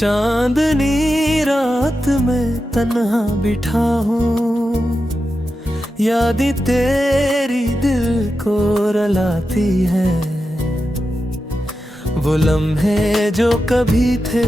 चांदनी रात में तन्हा बिठा हूँ, यादें तेरी दिल को रुलाती है। वो लम्हे जो कभी थे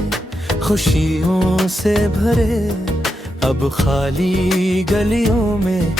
खुशियों से भरे, अब खाली गलियों में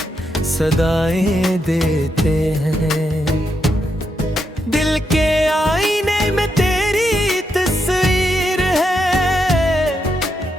सदाएं देते हैं। दिल के आईने में तेरी तस्वीर है,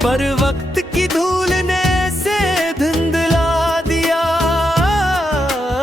पर वक्त की धूल ने से धुंधला दिया।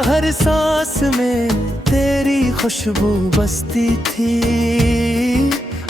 हर सांस में तेरी खुशबू बसती थी,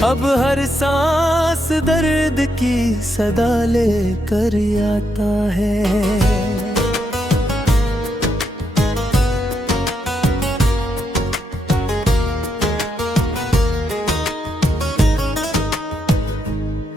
अब हर सांस दर्द की सदा लेकर आता है।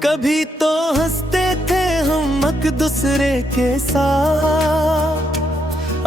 कभी तो हंसते थे हम एक दूसरे के साथ,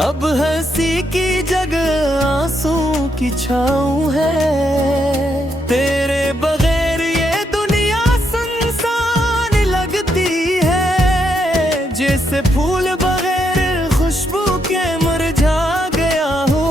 अब हंसी की जगह आंसू की छाँव है। तेरे बगैर ये दुनिया सुनसान लगती है, जैसे फूल बगैर खुशबू के मुरझा गया हो।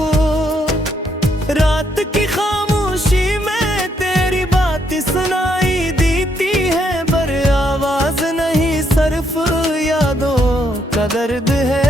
रात की खामोशी में तेरी बात सुनाई देती है, पर आवाज नहीं सिर्फ यादों का दर्द है।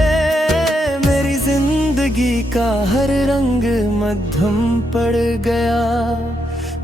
जिंदगी का हर रंग मध्यम पड़ गया,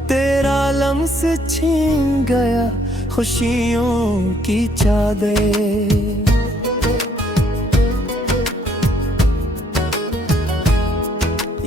तेरा लम्स छीन गया खुशियों की चादर।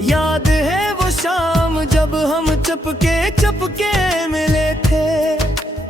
याद है वो शाम जब हम चुपके मिले थे,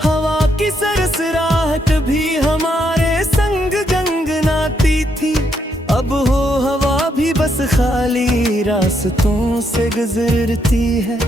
हवा की सरसराहट भी हमारे संग गंगनाती थी। अब हो हवा भी बस खाली रास्तों से गुजरती है,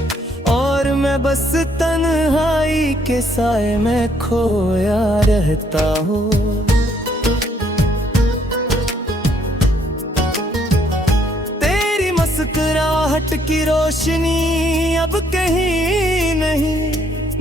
और मैं बस तन्हाई के साए में खोया रहता हूँ। तेरी मुस्कुराहट की रोशनी अब कहीं नहीं,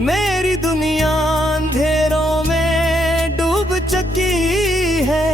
मेरी दुनिया अंधेरों में डूब चुकी है।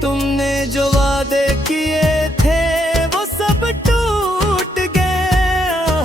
तुमने जो वादे किए थे वो सब टूट गए,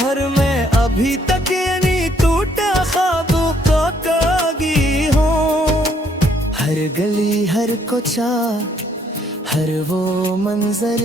हर मैं अभी तक ये नहीं टूटा ख्वाबों का कागी हूँ। हर गली हर कोचा हर वो मंजर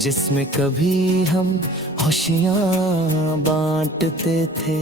जिसमें कभी हम खुशियाँ बांटते थे,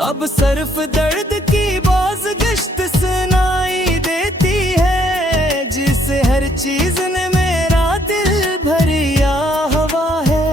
अब सिर्फ दर्द की बाज़गश्त सुनाई देती है। जिसे हर चीज ने मेरा दिल भरिया हवा है,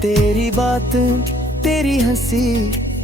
तेरी बात तेरी हंसी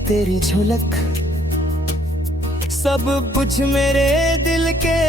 तेरी झलक सब कुछ मेरे दिल के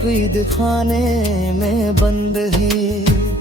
क़ैद खाने में बंद है।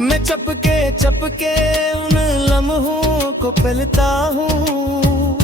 मैं चपके उन लम्हों को पलता हूँ,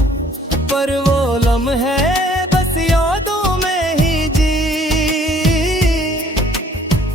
पर वो लम्हे बस यादों में ही जी।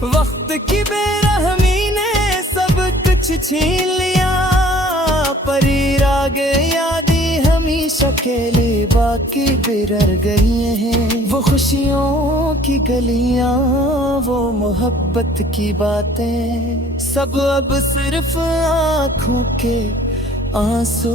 वक्त की बेरहमी ने सब कुछ छीन लिया, पर राग यादें हमेशा अकेले बाकी बिरर गई हैं। वो खुशियों की गलियां वो मोहब्बत की बातें सब अब सिर्फ आँखों के आंसू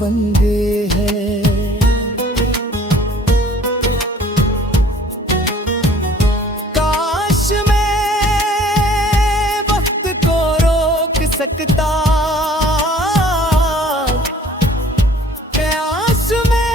बन गए हैं। काश मैं वक्त को रोक सकता, काश मैं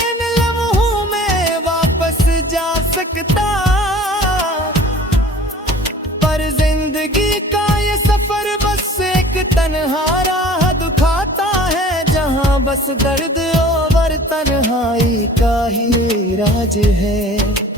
इन लम्हों में वापस जा सकता, पर जिंदगी का ये सफर बस एक तन्हा राह दिखाता है, जहाँ बस दर्द और तन्हाई का ही राज है।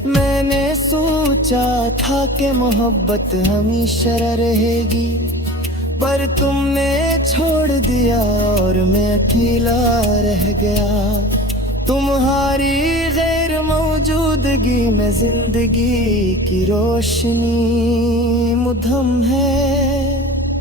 मैंने सोचा था कि मोहब्बत हमेशा रहेगी, पर तुमने छोड़ दिया और मैं अकेला रह गया। तुम्हारी गैर मौजूदगी में जिंदगी की रोशनी मुधम है।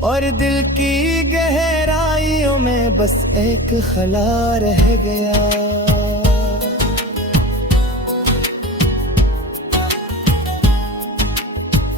और दिल की गहराइयों में बस एक खला रह गया।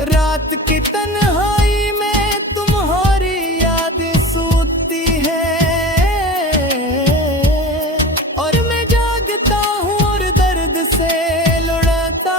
रात की तन्हाई में तुम्हारी यादें सूती है, और मैं जागता हूँ और दर्द से लुढ़कता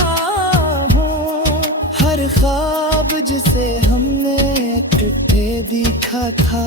हूँ। हर ख्वाब जिसे हमने इकट्ठे देखा था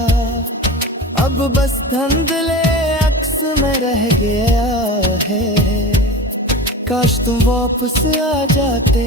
अब बस धुंधले अक्स में रह गया है। काश तुम वापस आ जाते,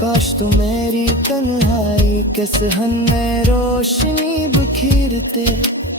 काश तुम मेरी तन्हाई के सहन में रोशनी बिखेरते।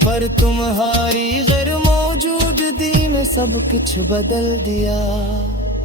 पर तुम्हारी गैर मौजूदगी में सब कुछ बदल दिया,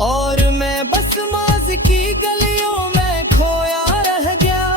और मैं बस माज़ी की गलियों में खोया रह गया।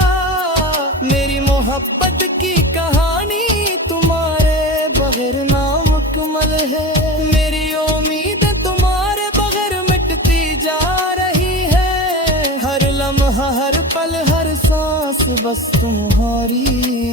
मेरी मोहब्बत की कहानी तुम्हारे बगैर नामुकम्मल है। मेरी उम्मीद तुम्हारे बगैर मिटती जा रही है। हर लम्हा, हर पल, हर सांस बस तुम्हारी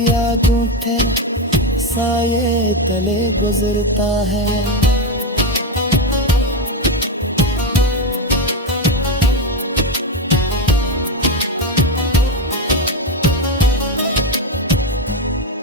यादों के साये तले गुजरता है।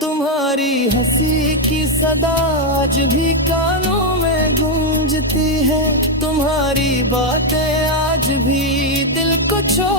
तुम्हारी हंसी की सदा आज भी कानों में गूंजती है। तुम्हारी बातें आज भी दिल को छू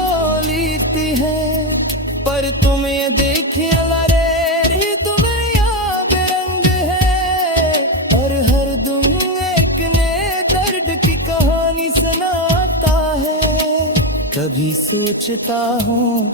लेती है। पर तुम ये देखिए लरे दुनिया बेरंग है, और हर दम एक नए दर्द की कहानी सुनाता है। कभी सोचता हूँ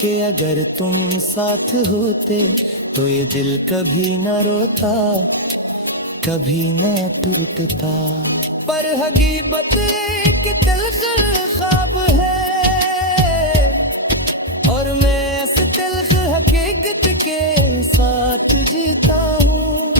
कि अगर तुम साथ होते तो ये दिल कभी न रोता, कभी न टूटता। पर हकीकत एक तिलख ख्वाब है, और मैं इस तिलख हकीकत के साथ जीता हूँ।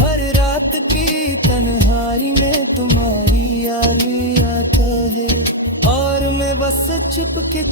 हर रात की तन्हाई में तुम्हारी यारी आता है, और मैं बस चुपके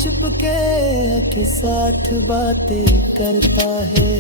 के साथ बातें करता है।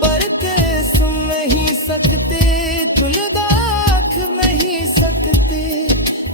पर के सुन नहीं सकते, तुम दाख नहीं सकते।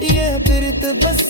यह बिरत बस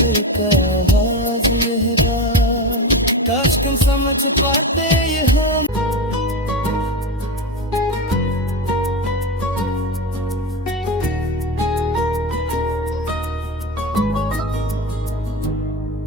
दिल का आवाज लहरा, काश तुम समझ पाते ये हम।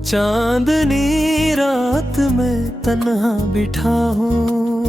चांदनी रात में तन्हा बिठा हूँ,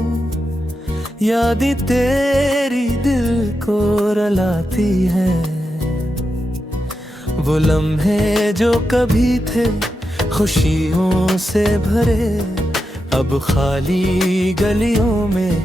यादें तेरी दिल को रुलाती हैं। वो लम्हे जो कभी थे खुशियों से भरे, अब खाली गलियों में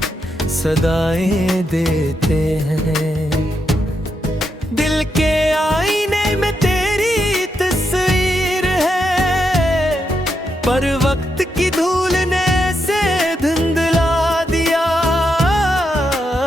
सदाएं देते हैं। दिल के आईने में तेरी तस्वीर है, पर वक्त की धूल ने से धुंधला दिया।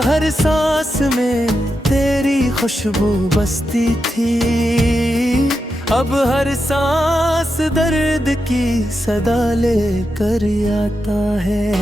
हर सांस में तेरी खुशबू बसती थी, अब हर सांस दर्द की सदा लेकर आता है।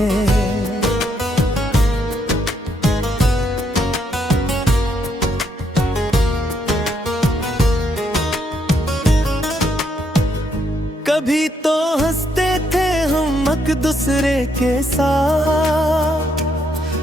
कभी तो हंसते थे हम एक दूसरे के साथ,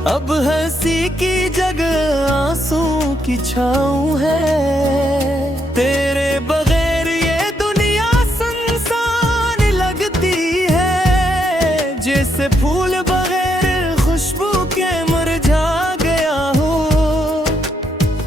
अब हंसी की जगह आंसू की छाँव है। तेरे बगैर ये दुनिया सुनसान लगती है, जैसे फूल बगैर खुशबू के मुरझा गया हो।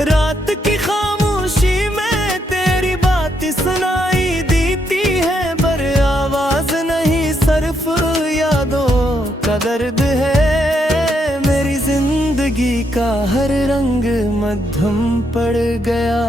रात की खामोशी में तेरी बात सुनाई देती है, पर आवाज नहीं सिर्फ यादों का दर्द है। मेरी जिंदगी का हर रंग मध्यम पड़ गया,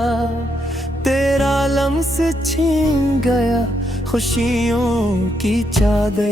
तेरा लम्स छीन गया खुशियों की चादर।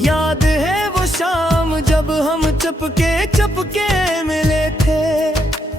याद है वो शाम जब हम चुपके मिले थे,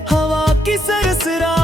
हवा की सरसरा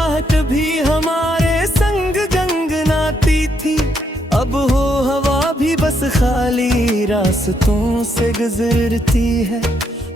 बस खाली रास्तों से गुजरती है,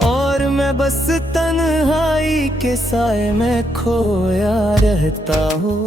और मैं बस तन्हाई के साए में खोया रहता हूँ।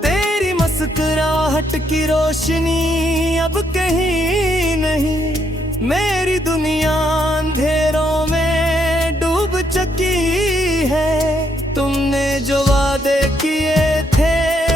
तेरी मुस्कुराहट की रोशनी अब कहीं नहीं, मेरी दुनिया अंधेरों में डूब चुकी है। तुमने जो वादे किए थे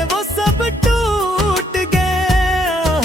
वो सब टूट गए,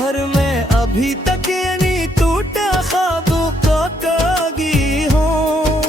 हर मैं अभी तक ये नहीं टूटा ख्वाबों का कागी हूँ।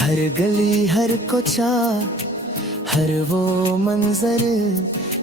हर गली हर कोचा हर वो मंजर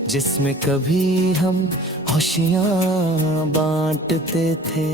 जिसमें कभी हम खुशियाँ बांटते थे,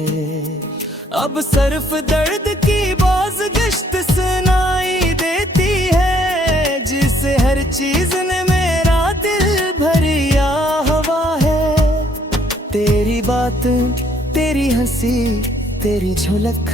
अब सिर्फ दर्द की बाज़गश्त सुनाई देती है, जिसे हर चीज ने मेरा दिल भरिया हुआ है। तेरी बात, तेरी हंसी, तेरी झलक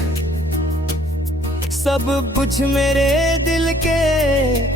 सब कुछ मेरे दिल के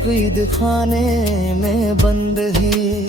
क़ैद खाने में बंद है।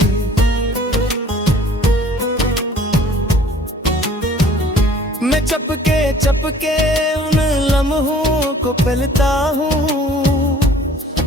मैं चपके उन लम्हों को पलता हूँ,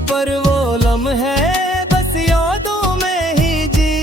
पर वो लम्हे बस यादों में ही जी।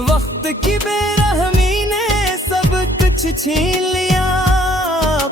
वक्त की बेरहमी ने सब कुछ छीन लिया,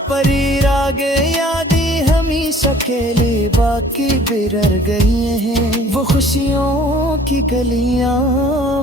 पर रागे यादें हमेशा अकेली बाकी बिरर गई हैं। वो खुशियों की गलियां,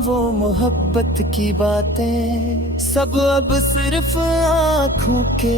वो मोहब्बत की बातें, सब अब सिर्फ आँखों के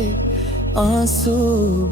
आंसू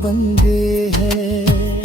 बन गए हैं।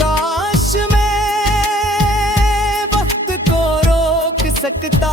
काश मैं वक्त को रोक सकता,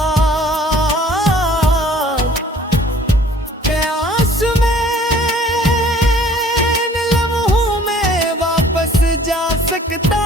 काश मैं इन लम्हों में वापस जा सकता,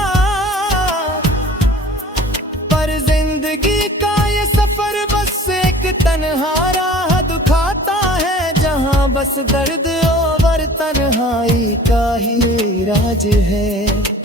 पर जिंदगी का ये सफर बस एक तन्हा राह दिखाता है, जहाँ बस दर्द और तन्हाई का ही राज है।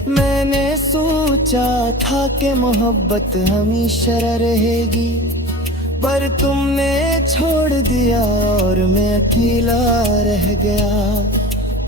मैंने सोचा था कि मोहब्बत हमेशा रहेगी, पर तुमने छोड़ दिया और मैं अकेला रह गया।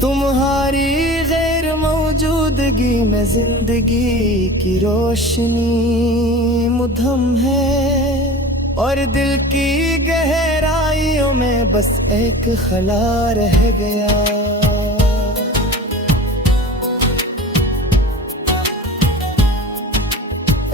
तुम्हारी गैर मौजूदगी में जिंदगी की रोशनी मुधम है, और दिल की गहराइयों में बस एक खला रह गया।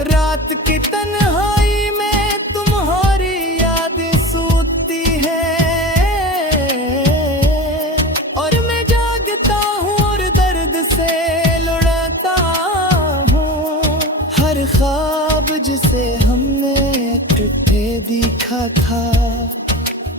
रात की तन्हाई में तुम्हारी यादें सूती है, और मैं जागता हूँ और दर्द से लुढ़कता हूँ। हर ख्वाब जिसे हमने इकट्ठे देखा था,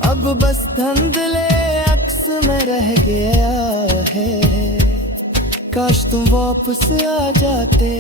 अब बस धुंधले अक्स में रह गया है। काश तुम वापस आ जाते,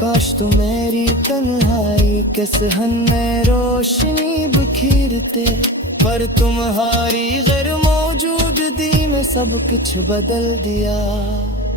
काश तुम मेरी तन्हाई के सहन में रोशनी बिखेरते, पर तुम्हारी गैर मौजूदगी में सब कुछ बदल दिया,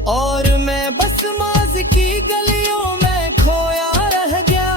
और मैं बस माज़ी की गलियों में खोया रह गया।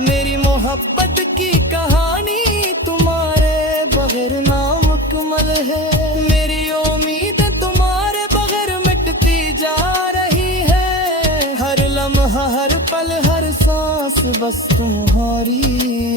मेरी मोहब्बत की कहानी तुम्हारे बगैर नामुकम्मल है, मेरी उम्मीद तुम्हारे बगैर मिटती जा रही है। हर लम्हा, हर पल, हर सांस बस तुम्हारी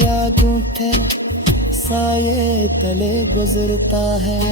यादों के साये तले गुजरता है।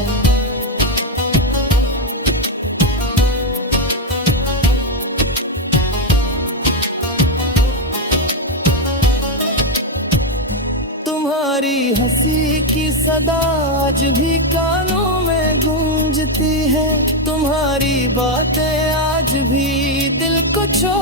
तुम्हारी हंसी की सदा आज भी कानों में गूंजती है, तुम्हारी बातें आज भी दिल को छू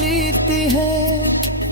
लेती है।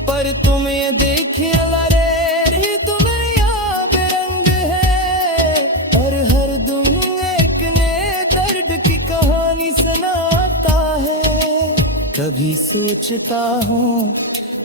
पर तुम ये देखिए लरे तुम्हें या बेरंग है, और हर दम एक नए दर्द की कहानी सुनाता है। कभी सोचता हूँ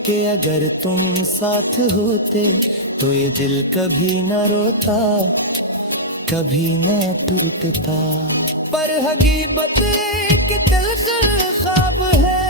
कि अगर तुम साथ होते तो ये दिल कभी न रोता, कभी न टूटता। पर हकीकत एक तिलख ख्वाब है,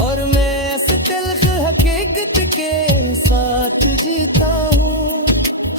और मैं इस तिलख हकीकत के साथ जीता हूँ।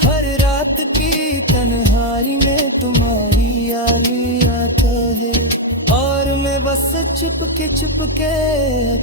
हर रात की तन्हाई में तुम्हारी याद आता है, और मैं बस चुपके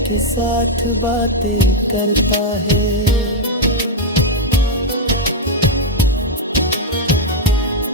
के साथ बातें करता है।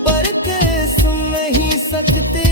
पर के सुन नहीं सकते,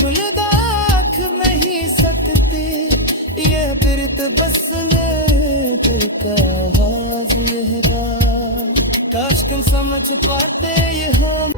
खुलदाख नहीं सकते, यह बिरत बस दिल का आवाज है। काश तुम समझ पाते ये हम।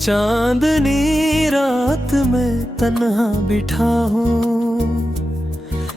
चांदनी रात में तन्हा बिठा हूँ,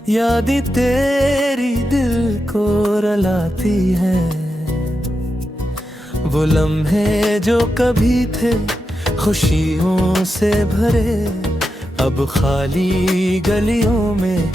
यादें तेरी दिल को रुलाती है। वो लम्हे जो कभी थे खुशियों से भरे, अब खाली गलियों में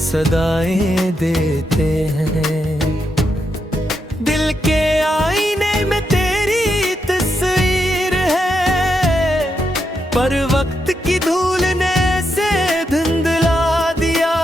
सदाएं देते हैं। दिल के आईने में तेरी तस्वीर है, पर वक्त की धूल ने से धुंधला दिया।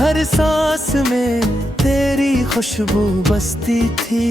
हर सांस में तेरी खुशबू बसती थी,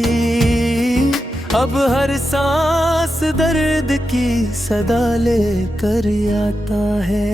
अब हर सांस दर्द की सदा लेकर आता है।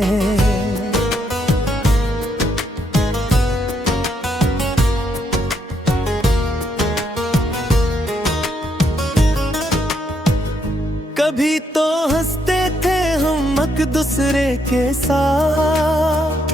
कभी तो हंसते थे हम एक दूसरे के साथ,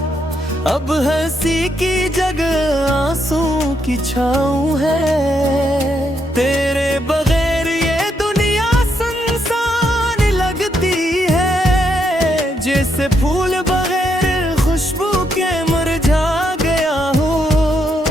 अब हंसी की जगह आंसू की छाँव है। तेरे बगैर ये दुनिया सुनसान लगती है, जैसे फूल बगैर खुशबू के मुरझा गया हूँ।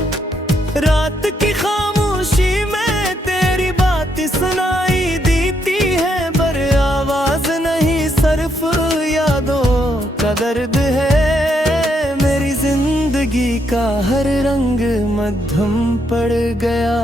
रात की खामोशी में तेरी बात सुनाई देती है, पर आवाज नहीं सिर्फ यादों का दर्द है। मेरी जिंदगी का हर रंग मध्यम पड़ गया,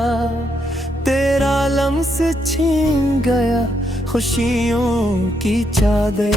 तेरा लम्स छीन गया खुशियों की चादर।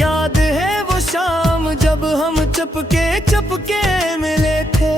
याद है वो शाम जब हम चुपके मिले थे,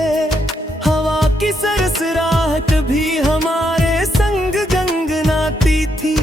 हवा की सरसराहट भी हमारे संग गंगनाती थी।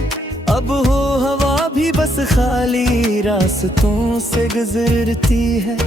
अब हो हवा भी बस खाली रास्तों से गुजरती है,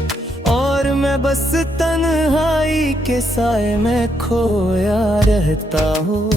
और मैं बस तन्हाई के साए में खोया रहता हूँ।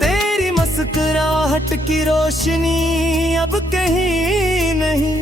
तेरी मुस्कुराहट की रोशनी अब कहीं नहीं,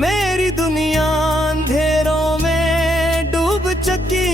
मेरी दुनिया अंधेरों में डूब चुकी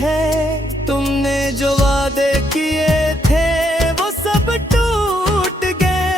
है। तुमने जो वादे किए थे वो सब टूट गए,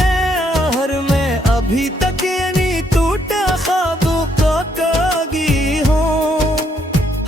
हर मैं अभी तक ये नहीं टूटा ख्वाबों का कागी हूँ।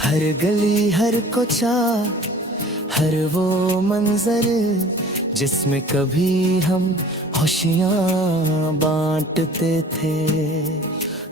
हर गली हर कोचा हर वो मंजर जिसमें कभी हम खुशियाँ बांटते थे,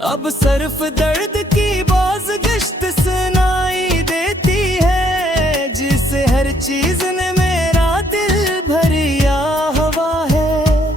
अब सिर्फ दर्द की बाज़गश्त सुनाई देती है। जिसे हर चीज ने मेरा दिल भरिया हवा है,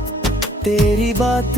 तेरी बात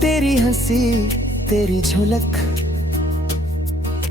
तेरी हंसी तेरी झलक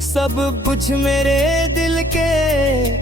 सब कुछ मेरे दिल के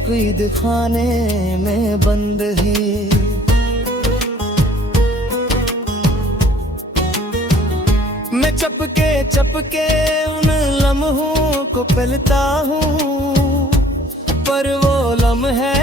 क़ैद खाने में बंद है। मैं चपके उन लम्हों को पलता हूँ, पर वो लम्हे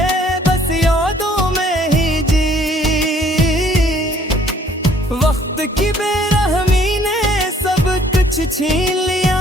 बस यादों में ही जी। वक्त की बेरहमी ने सब कुछ छीन लिया,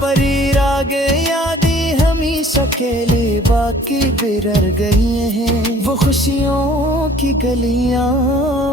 परी राग यादें हमेशा अकेली बाकी बिरर गई हैं। वो खुशियों की गलियां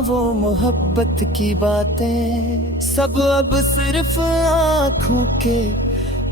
वो मोहब्बत की बातें सब अब सिर्फ आँखों के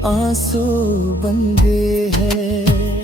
आंसू बन गए हैं।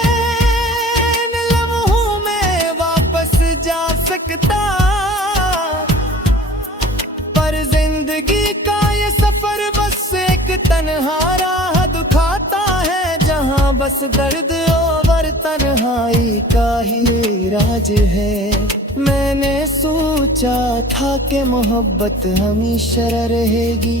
हर जिंदगी का ये सफर बस एक तन्हा राह दिखाता है, जहाँ बस दर्द और तन्हाई का ही राज है। मैंने सोचा था कि मोहब्बत हमेशा रहेगी,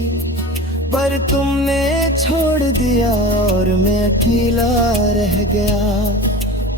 पर तुमने छोड़ दिया और मैं अकेला रह गया।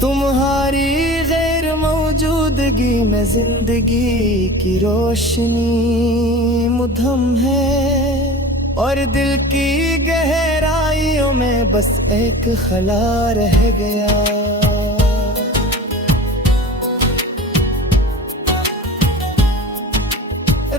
तुम्हारी गैर मौजूदगी में जिंदगी की रोशनी मुधम है, और दिल की गहराइयों में बस एक खला रह गया।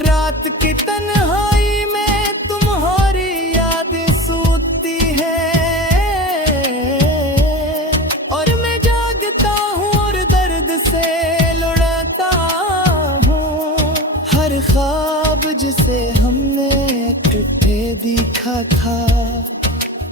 रात की तन्हाई में तुम्हारी यादें सूती है, और मैं जागता हूँ और दर्द से लुढ़कता हूँ। हर ख्वाब जिसे हमने इकट्ठे देखा था,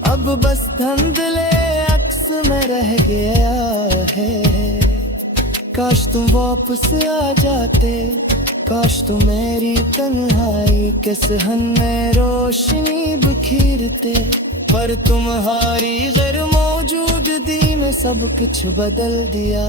अब बस धुंधले अक्स में रह गया है। काश तुम वापस आ जाते, काश तुम मेरी तन्हाई के सहन में रोशनी बिखेरते, पर तुम्हारी गैर मौजूदगी में सब कुछ बदल दिया।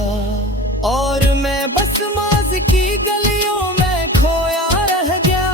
और मैं बस माज़ी की गलियों में खोया रह गया।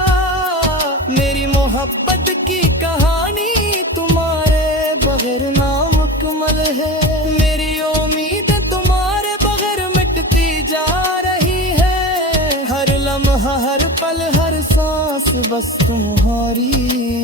मेरी मोहब्बत की कहानी तुम्हारे बगैर नामुकम्मल है। मेरी उम्मीदें तुम्हारे बगैर मिटती जा रही है। हर लम्हा, हर पल, हर सांस बस तुम्हारी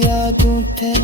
यादों के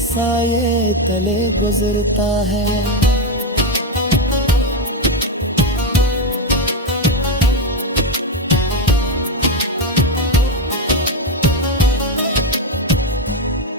साये तले गुजरता है।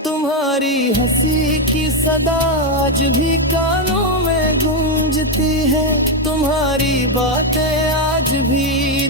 तुम्हारी हंसी की सदा आज भी कानों में गूंजती है। तुम्हारी बातें आज भी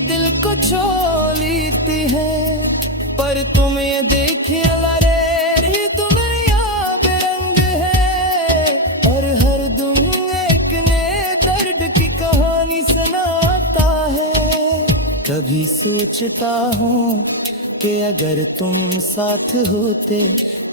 दिल को छू लेती है। पर तुम ये देखिए लरे दुनिया बेरंग है, और हर दम एक नए दर्द की कहानी सुनाता है। कभी सोचता हूँ कि अगर तुम साथ होते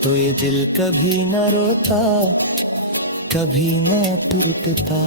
तो ये दिल कभी न रोता, कभी न टूटता।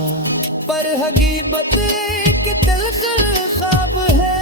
पर हकीकत एक तल्ख ख्वाब है,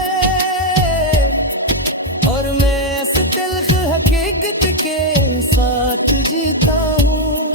और मैं इस तल्ख हकीकत के साथ जीता हूँ।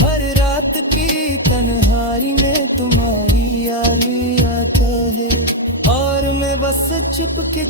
हर रात की तन्हाई में तुम्हारी याद आता है, और मैं बस चुपके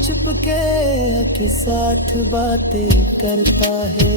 के साथ बातें करता है।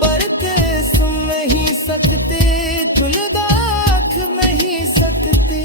पर सुन नहीं सकते, तुलदाख नहीं सकते,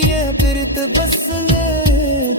यह बिरत बस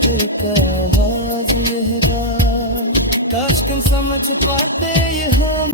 दिल का आवाज रहेगा। काश तुम समझ पाते ये हम।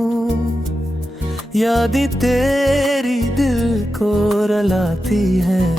यादें तेरी दिल को रुलाती हैं,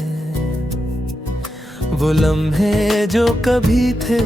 वो लम्हे जो कभी थे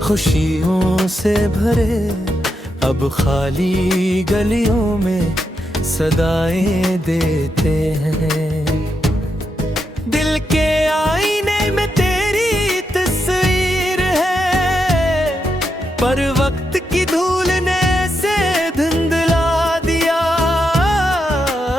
खुशियों से भरे, अब खाली गलियों में सदाएं देते हैं। दिल के आईने में तेरी तस्वीर है, पर वक्त की धूल ने से धुंधला दिया।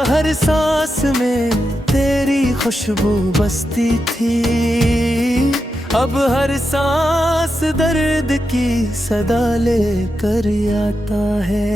हर सांस में तेरी खुशबू बसती थी, अब हर सांस दर्द की सदा लेकर आता है।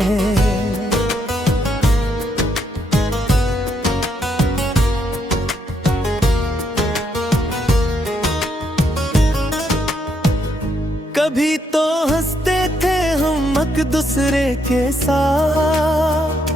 कभी तो हंसते थे हम एक दूसरे के साथ,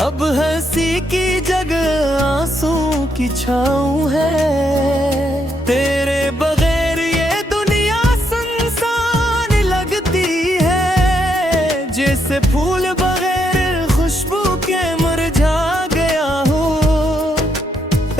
अब हंसी की जगह आंसू की छाँव है। तेरे बगैर ये दुनिया सुनसान लगती है, जैसे फूल बगैर खुशबू के मुरझा गया हूँ।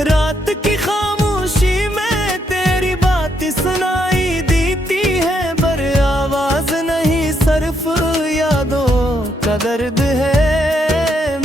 रात की खामोशी में तेरी बात सुनाई देती है, पर आवाज नहीं सिर्फ यादों का दर्द है।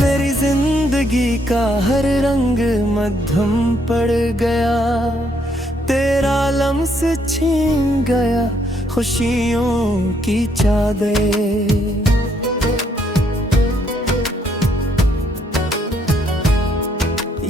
मेरी जिंदगी का हर रंग मध्यम पड़ गया, तेरा लम्स छीन गया खुशियों की चादर।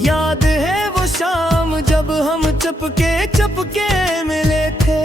याद है वो शाम जब हम चपके चपके मिले थे,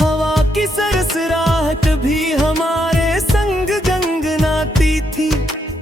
हवा की सरसराहट भी हमारे संग गंगनाती थी।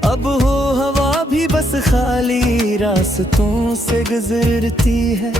अब हो हवा भी बस खाली रास्तों से गुजरती है,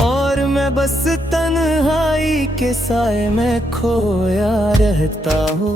और मैं बस तन्हाई के साए में खोया रहता हूँ।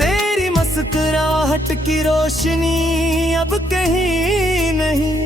तेरी मुस्कुराहट की रोशनी अब कहीं नहीं,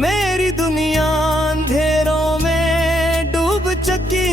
मेरी दुनिया अंधेरों में डूब चुकी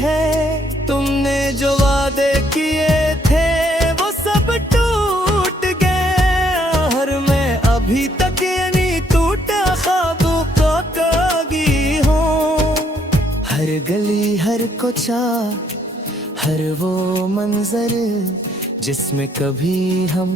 है। तुमने जो वादे किए थे वो सब टूट गए, और मैं अभी तक यानी टूटा ख्वाबों का कागी हूँ। हर गली हर कोचा हर वो मंजर जिसमें कभी हम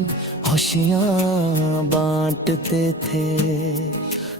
खुशियाँ बांटते थे,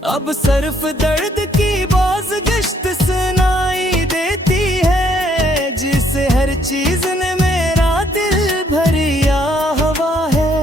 अब सिर्फ दर्द की बाज़गश्त सुनाई देती है, जिसे हर चीज ने मेरा दिल भरिया हुआ है।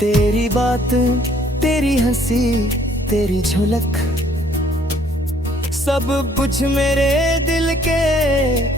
तेरी बात, तेरी हंसी, तेरी झलक, सब कुछ मेरे दिल के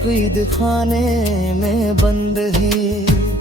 क़ैद खाने में बंद है।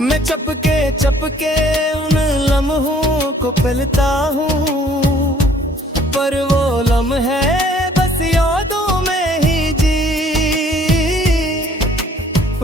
मैं चपके चपके उन लम्हों को पलता हूँ, पर वो लम्हे बस यादों में ही जी।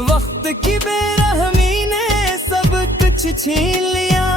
वक्त की बेरहमी ने सब कुछ छीन लिया,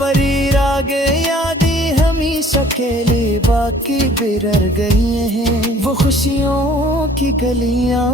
पर राग यादें हमेशा अकेली बाकी बिरर गई हैं। वो खुशियों की गलियां,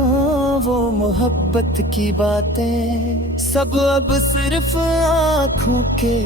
वो मोहब्बत की बातें, सब अब सिर्फ आँखों के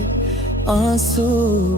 आंसू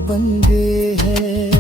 बन गए हैं।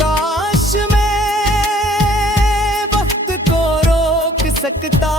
काश मैं वक्त को रोक सकता,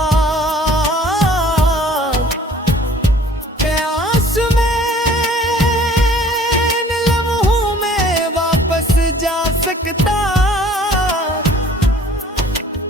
काश मैं इन लम्हों में वापस जा सकता,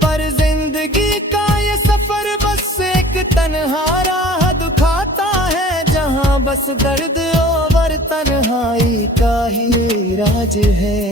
पर जिंदगी का ये सफर बस एक तन्हा राह दिखाता है, जहाँ बस दर्द और तन्हाई का ही राज है।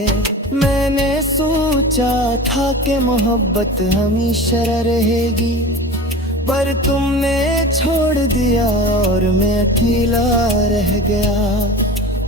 मैंने सोचा था कि मोहब्बत हमेशा रहेगी, पर तुमने छोड़ दिया और मैं अकेला रह गया।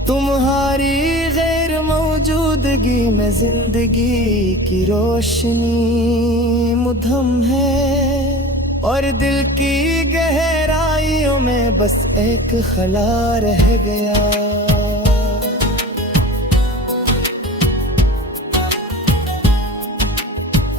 तुम्हारी गैर मौजूदगी में जिंदगी की रोशनी मुधम है, और दिल की गहराइयों में बस एक खला रह गया।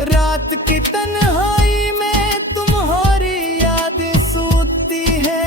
रात की तन्हाई में तुम्हारी यादें सूती है,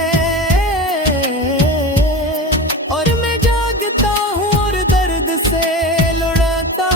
और मैं जागता हूँ और दर्द से लुढ़कता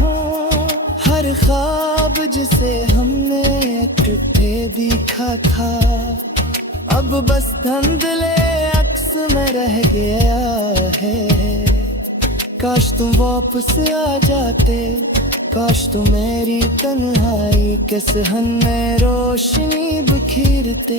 हूँ। हर ख्वाब जिसे हमने इकट्ठे देखा था, अब बस धुंधले अक्स में रह गया है। काश तुम वापस आ जाते, काश तुम मेरी तन्हाई के सहन में रोशनी बिखेरते,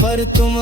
पर तुम